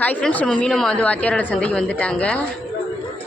Hi friends, நம்ம மீனம்மா வந்து வாத்தியாரோட சந்தைக்கு வந்துட்டாங்க.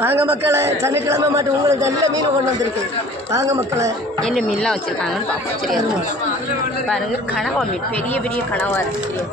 வாங்க மக்களை, சனிக்கிழமை மாட்டு உங்களுக்கு நல்ல மீன் கொண்டு வந்திருக்கு. வாங்க மக்களை, என்ன மீன்லாம் வச்சுருக்காங்கன்னு பார்ப்போம். சரியா பாருங்கள், கனவா மீன், பெரிய பெரிய கனவா இருக்குது. சரியா,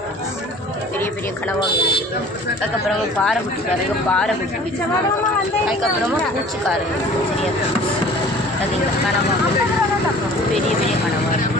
பெரிய பெரிய கனவா மீன் இருக்குது. அதுக்கப்புறமா பாறை குட்டி பாருங்க, பாறை குட்டி. அதுக்கப்புறமா பூச்சிக்காருங்க. சரியா, அதுங்களா கனவா பெரிய பெரிய கனவா இருக்குது.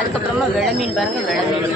அதுக்கப்புறமா வெள மீன் பாருங்கள், வெள மீன்,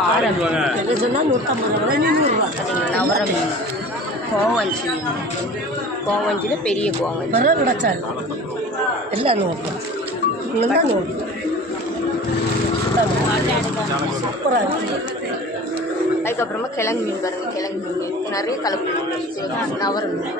பாறை மீன் சொன்னால் 150 மீன். அதுங்களா நவர மீன், கோவஞ்சி மீன், கோவஞ்சியில் பெரிய கோவஞ்சி வர கிடச்சாரு எல்லாம் நோட்டும் தான் நோட்டு சூப்பராக இருக்குது. அதுக்கப்புறமா கிழங்கு மீன் பாருங்கள், கிழங்கு மீன் நிறைய கலப்பு மீன், நவர மீன்.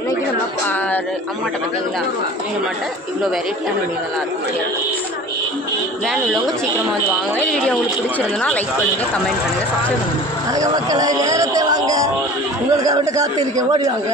இன்றைக்கி நம்ம அம்மாட்ட பார்த்தீங்களா, மீன் மாட்டை இவ்வளோ வெரைட்டியான மீனெல்லாம் இருக்கும். வேன் உள்ளவங்க சீக்கிரமாக வந்து வாங்க. இந்த வீடியோ உங்களுக்கு பிடிச்சிருந்ததுன்னா லைக் பண்ணுங்கள், கமெண்ட் பண்ணுங்கள், சப்ஸ்கிரைப் பண்ணுங்கள். வாங்க மக்களை, நேரத்தை வாங்க, உங்களுக்காக காத்திருக்கேன், ஓடி வாங்க.